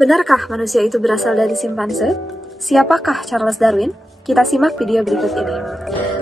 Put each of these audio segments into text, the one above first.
Benarkah manusia itu berasal dari simpanse? Siapakah Charles Darwin? Kita simak video berikut ini.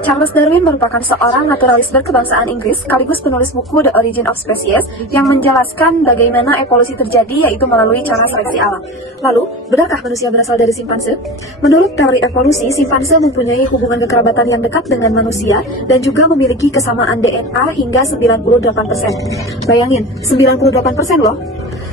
Charles Darwin merupakan seorang naturalis berkebangsaan Inggris sekaligus penulis buku The Origin of Species yang menjelaskan bagaimana evolusi terjadi, yaitu melalui cara seleksi alam. Lalu, benarkah manusia berasal dari simpanse? Menurut teori evolusi, simpanse mempunyai hubungan kekerabatan yang dekat dengan manusia dan juga memiliki kesamaan DNA hingga 98%. Bayangin, 98% loh!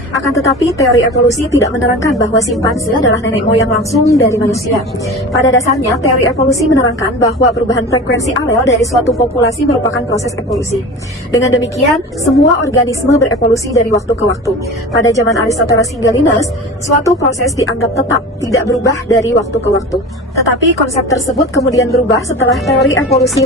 Akan tetapi, teori evolusi tidak menerangkan bahwa simpanse adalah nenek moyang langsung dari manusia. Pada dasarnya, teori evolusi menerangkan bahwa perubahan frekuensi alel dari suatu populasi merupakan proses evolusi. Dengan demikian, semua organisme berevolusi dari waktu ke waktu. Pada zaman Aristoteles hingga Linnaeus, suatu proses dianggap tetap, tidak berubah dari waktu ke waktu. Tetapi konsep tersebut kemudian berubah setelah teori evolusi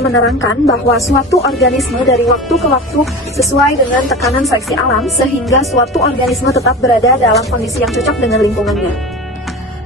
menerangkan bahwa suatu organisme dari waktu ke waktu sesuai dengan tekanan seleksi alam, sehingga suatu organisme tetap berada dalam kondisi yang cocok dengan lingkungannya.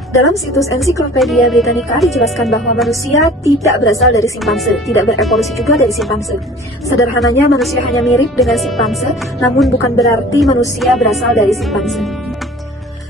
Dalam situs Ensiklopedia Britannica dijelaskan bahwa manusia tidak berasal dari simpanse, tidak berevolusi juga dari simpanse. Sederhananya, manusia hanya mirip dengan simpanse, namun bukan berarti manusia berasal dari simpanse.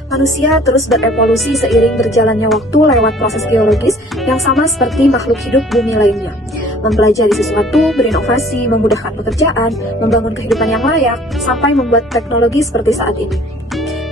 Manusia terus berevolusi seiring berjalannya waktu lewat proses geologis yang sama seperti makhluk hidup bumi lainnya. Mempelajari sesuatu, berinovasi, memudahkan pekerjaan, membangun kehidupan yang layak, sampai membuat teknologi seperti saat ini.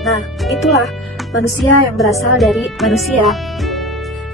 Nah, itulah manusia yang berasal dari manusia.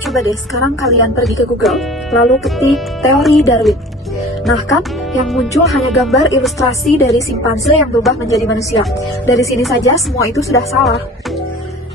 Coba deh, sekarang kalian pergi ke Google, lalu ketik teori Darwin. Nah kan, yang muncul hanya gambar ilustrasi dari simpanse yang berubah menjadi manusia. Dari sini saja semua itu sudah salah.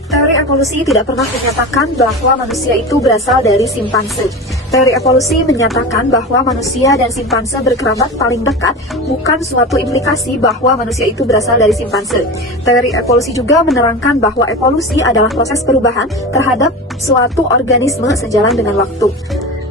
Teori evolusi tidak pernah menyatakan bahwa manusia itu berasal dari simpanse. Teori evolusi menyatakan bahwa manusia dan simpanse berkerabat paling dekat, bukan suatu implikasi bahwa manusia itu berasal dari simpanse. Teori evolusi juga menerangkan bahwa evolusi adalah proses perubahan terhadap suatu organisme sejalan dengan waktu.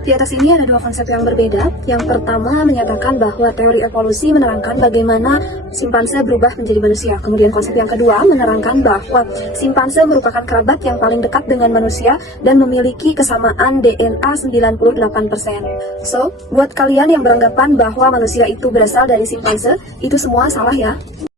Di atas ini ada dua konsep yang berbeda. Yang pertama menyatakan bahwa teori evolusi menerangkan bagaimana simpanse berubah menjadi manusia. Kemudian konsep yang kedua menerangkan bahwa simpanse merupakan kerabat yang paling dekat dengan manusia dan memiliki kesamaan DNA 98%. So, buat kalian yang beranggapan bahwa manusia itu berasal dari simpanse, itu semua salah ya.